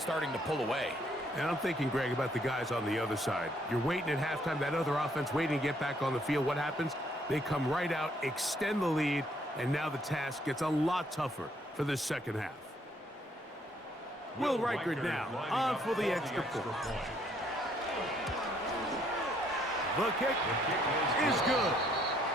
starting to pull away. And I'm thinking, Greg, about the guys on the other side. You're waiting at halftime, that other offense waiting to get back on the field. What happens? They come right out, extend the lead, and now the task gets a lot tougher for this second half. Will Riker now on for the extra point. The kick is good.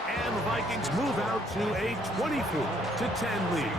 And the Vikings move out to a 24-10 lead.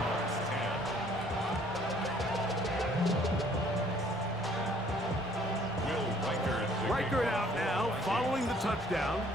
Riker out now, following the touchdown,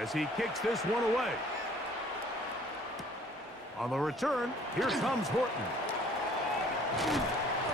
as he kicks this one away. On the return, here comes Horton.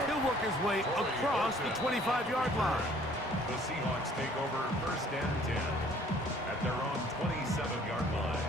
He'll work his way across the 25-yard line. The Seahawks take over 1st and 10 at their own 27-yard line.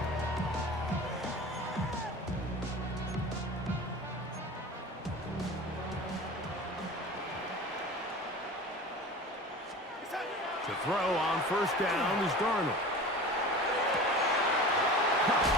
To throw on 1st down is Darnold.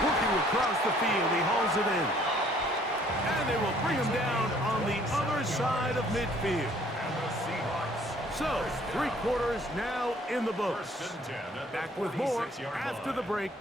Working across the field, he hauls it in. And they will bring him down on the other side of midfield. So, 3 quarters now in the books. Back with more after the break.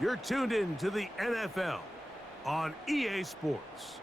You're tuned in to the NFL on EA Sports.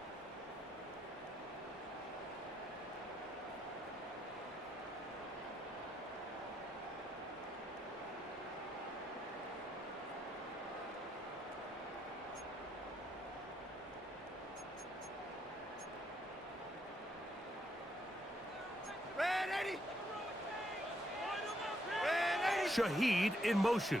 Shaheed in motion.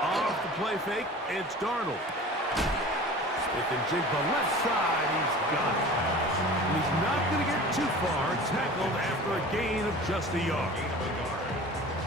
Off the play fake, it's Darnold. Smith and Jigba left side, he's got it. And he's not going to get too far, tackled after a gain of just a yard.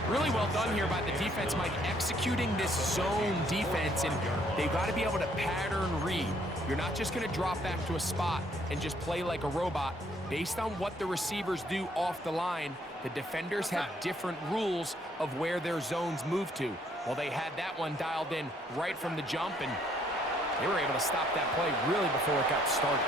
Really well done here by the defense, Mike, executing this zone defense, and they've got to be able to pattern read. You're not just going to drop back to a spot and just play like a robot. Based on what the receivers do off the line, the defenders have different rules of where their zones move to. Well, they had that one dialed in right from the jump, and they were able to stop that play really before it got started.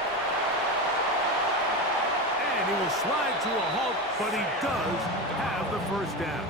And he will slide to a halt, but he does have the 1st down.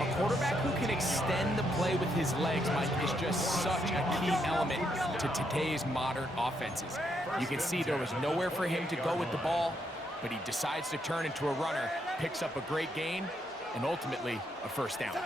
A quarterback who can extend the play with his legs, Mike, is just such a key element to today's modern offenses. You can see there was nowhere for him to go with the ball, but he decides to turn into a runner, picks up a great gain, and ultimately a 1st down.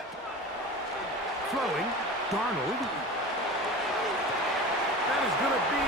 Throwing, Darnold. That is going to be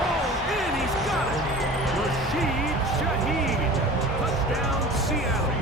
hauled in. He's got it. Rashid Shaheed. Touchdown, Seattle.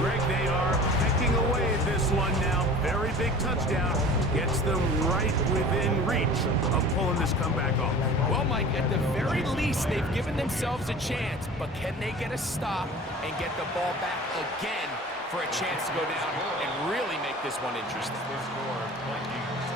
Greg, they are pecking away at this one now. Very big touchdown. Gets them right within reach of pulling this comeback off. Well, Mike, at the very least, they've given themselves a chance, but can they get a stop and get the ball back again for a chance to go down and really make this one interesting? The score, Vikings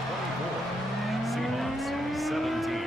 24, Seahawks 17.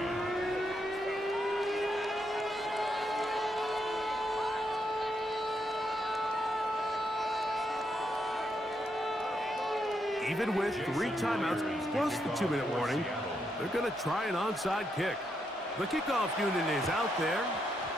Even with 3 timeouts plus the 2-minute warning, they're going to try an onside kick. The kickoff unit is out there,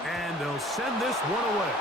and they'll send this one away.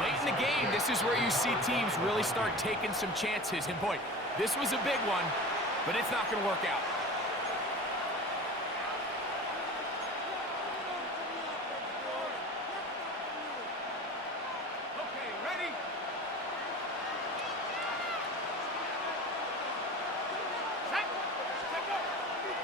Late in the game, this is where you see teams really start taking some chances. And boy, this was a big one, but it's not going to work out.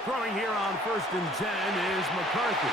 Throwing here on 1st and 10 is McCarthy.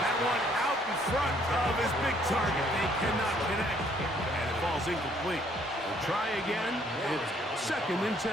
That one out in front of his big target. They cannot connect, and it falls incomplete. They'll try again. It's 2nd and 10.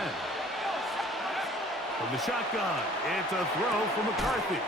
From the shotgun, it's a throw for McCarthy.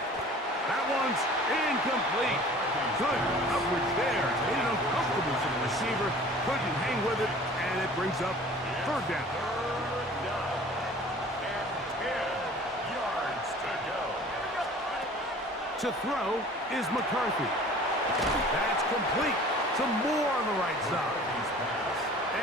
That one's incomplete. Good coverage there. Made it uncomfortable for the receiver. Couldn't hang with it, and it brings up 3rd down. To throw is McCarthy. That's complete. Some more on the right side.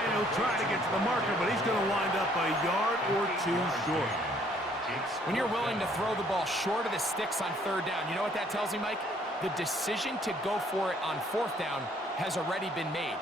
And He'll try to get to the marker, but he's going to wind up a yard or two short. When you're willing to throw the ball short of the sticks on third down, you know what that tells me, Mike? The decision to go for it on fourth down has already been made.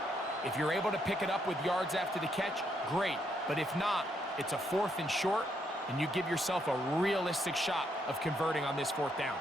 If you're able to pick it up with yards after the catch, great. But if not, it's a fourth and short, and you give yourself a realistic shot of converting on this fourth down.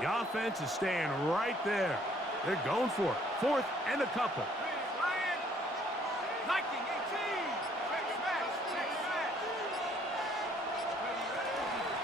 The offense is staying right there. They're going for it. Fourth and a couple.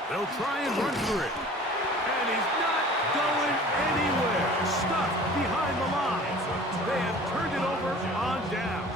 They'll try and run for it. And he's not going anywhere. Stuffed behind the line. They have turned it over on down.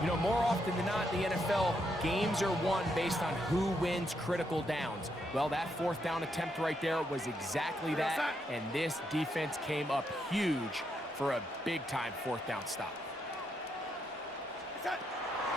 You know, more often than not in the NFL, games are won based on who wins critical downs. Well, that fourth down attempt right there was exactly that, and this defense came up huge for a big-time fourth down stop.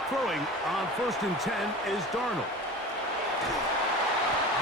Throwing on 1st and 10 is Darnold.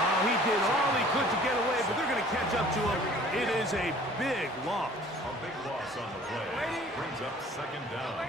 Oh, he did all he could to get away, but they're going to catch up to him. It is a big loss. A big loss on the play. Brings up 2nd down.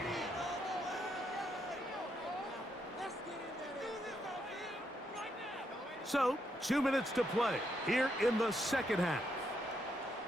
So, 2 minutes to play here in the second half.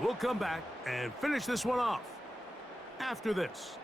We'll come back and finish this one off after this.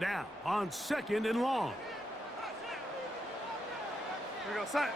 Now, on 2nd and long. Here we go, set.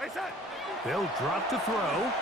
Hey, set. They'll drop to throw.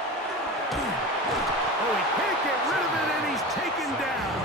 Oh, he can't get rid of it, and he's taken down.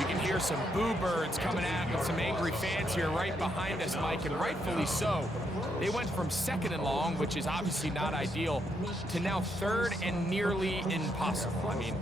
You can hear some boo birds coming out with some angry fans here right behind us, Mike, and rightfully so. They went from 2nd and long, which is obviously not ideal, to now 3rd and nearly impossible. I mean,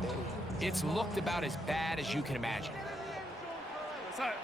it's looked about as bad as you can imagine. What's up?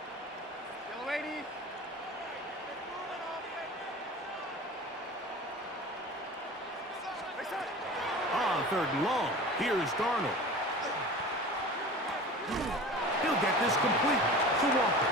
Yellow 80. On 3rd and long, here's Darnold. He'll get this complete to Walker.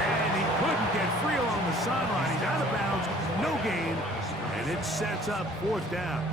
And he couldn't get free along the sideline. He's out of bounds, no gain, and it sets up 4th down.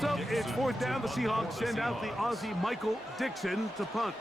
So it's 4th down. The Seahawks send out the Aussie Michael Dixon to punt.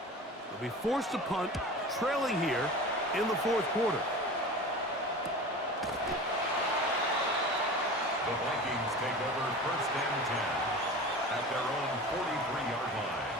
They'll be forced to punt, trailing here in the 4th quarter. The Vikings take over 1st and 10 at their own 43-yard line.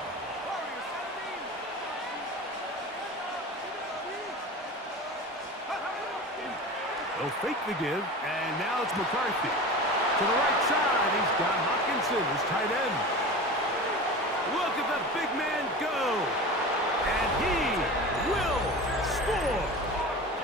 They'll fake the give, and now it's McCarthy. To the right side, he's got Hockenson, his tight end. Look at the big man go. And he will score.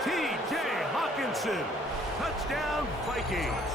T.J. Hockenson. Touchdown, Vikings.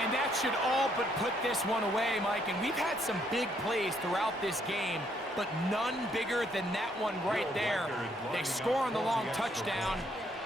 And that should all but put this one away, Mike. And we've had some big plays throughout this game, but none bigger than that one right there. They score on the long touchdown,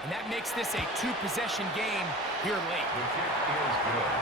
and that makes this a 2-possession game here late. The kick is good.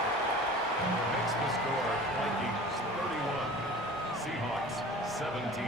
Makes the score Vikings 31, Seahawks 17.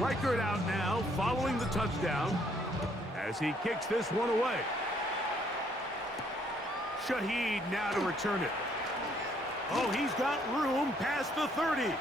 Record out now following the touchdown as he kicks this one away. Shaheed now to return it. Oh, he's got room past the 30. Woo!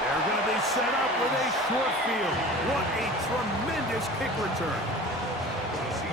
They're going to be set up with a short field. What a tremendous kick return.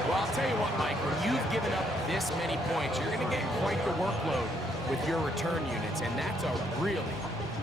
Well, I'll tell you what, Mike, when you've given up this many points, you're going to get quite the workload with your return units, and that's a really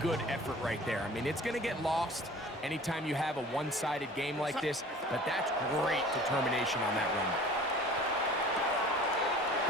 good effort right there. I mean, it's going to get lost anytime you have a one-sided game like this, but that's great determination on that run.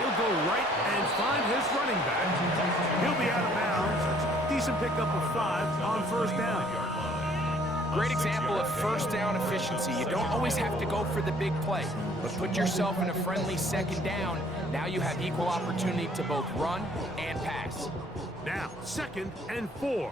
He'll go right and find his running back. He'll be out of bounds. Decent pickup of 5 on 1st down. Great example of first down efficiency. You don't always have to go for the big play, but put yourself in a friendly second down. Now you have equal opportunity to both run and pass. Now, 2nd and 4.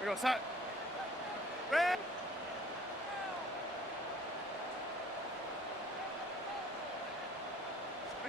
We go, set. Red.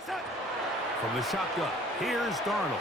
Set. From the shotgun, here's Darnold.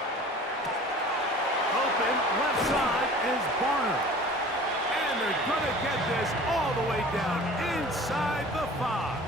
Open, left side is Barner. And they're going to get this all the way down inside the 5.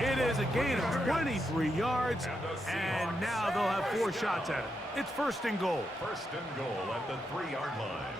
It is a gain of 23 yards, and now they'll have 4 shots at it. It's 1st and goal. 1st and goal at the 3-yard line.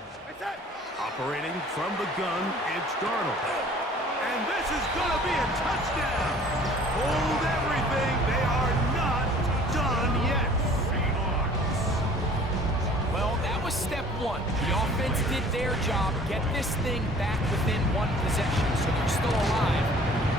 Operating from the gun, it's Darnold. And this is going to be a touchdown. Hold everything. They are not done yet. Well, that was step 1. The offense did their job, get this thing back within 1 possession, so they're still alive.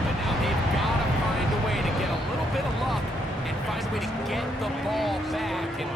But now they've got to find a way to get a little bit of luck and find a way to get the ball back, and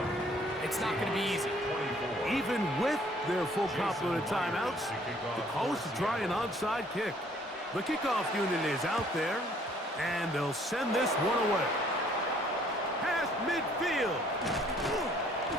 it's not going to be easy. Even with their full complement of timeouts, the call is to try an onside kick. The kickoff unit is out there, and they'll send this one away. Past midfield.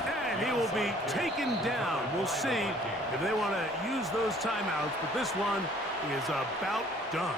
And he will be taken down. We'll see if they want to use those timeouts, but this one is about done.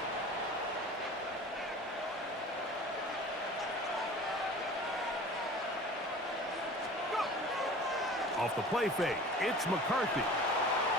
Off the play fake, it's McCarthy.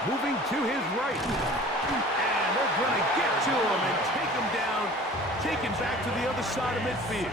Moving to his right. And they're going to get to him and take him down. Taken back to the other side of midfield.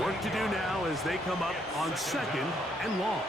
Work to do now as they come up on 2nd and long.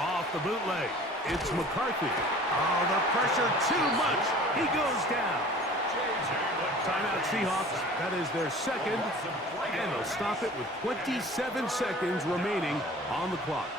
Off the bootleg, it's McCarthy. Oh, the pressure too much. He goes down. Timeout Seahawks. That is their 2nd. And they'll stop it with 27 seconds remaining on the clock.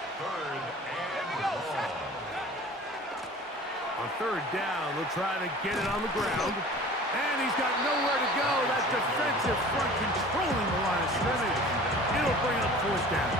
On 3rd down, they'll try to get it on the ground. And he's got nowhere to go. That defensive front controlling the line of scrimmage. It'll bring up 4th down.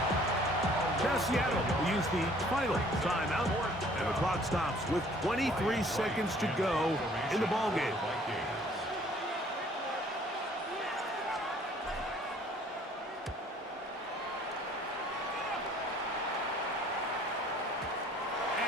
Now Seattle will use the final timeout. And the clock stops with 23 seconds to go in the ballgame.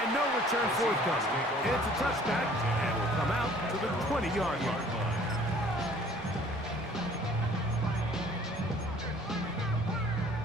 And no return forthcoming. It's a touchback, and will come out to the 20-yard line.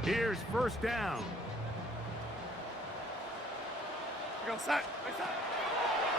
Here's 1st down. We go, set.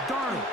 Darnold.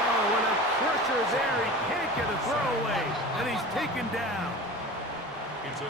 Oh, and a pressure there. He can't get a throwaway, and he's taken down.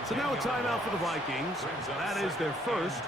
So now a timeout for the Vikings. That is their 1st,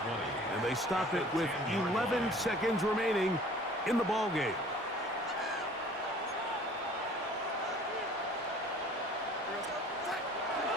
and they stop it with 11 seconds remaining in the ballgame.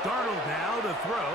Darnold now to throw.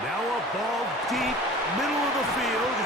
Now a ball deep, middle of the field.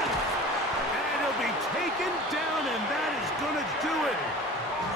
And he'll be taken down, and that is going to do it.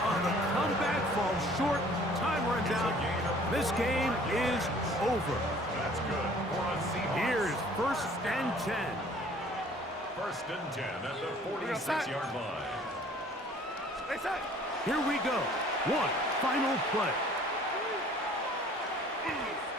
Oh, the comeback falls short. Time runs out. This game is over. That's good for a Seahawks. Here's 1st and 10. 1st and 10 at the 46-yard line. They set. Here we go. One final play.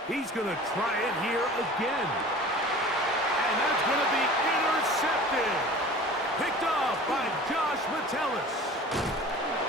He's going to try it here again. And that's going to be intercepted. Picked off by Josh Metellus.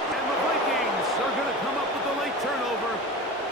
And the Vikings are going to come up with the late turnover,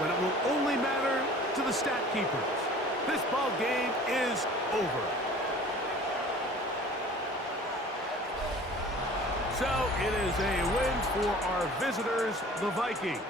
but it will only matter to the stat keepers. This ball game is over. So it is a win for our visitors, the Vikings.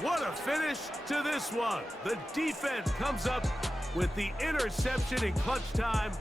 What a finish to this one. The defense comes up with the interception in clutch time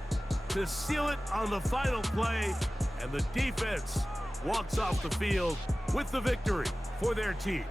to seal it on the final play, and the defense walks off the field with the victory for their team.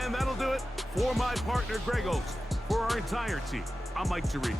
And that'll do it for my partner, Greg Olson. For our entire team, I'm Mike Tirico.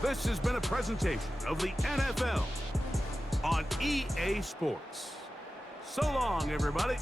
This has been a presentation of the NFL on EA Sports. So long, everybody.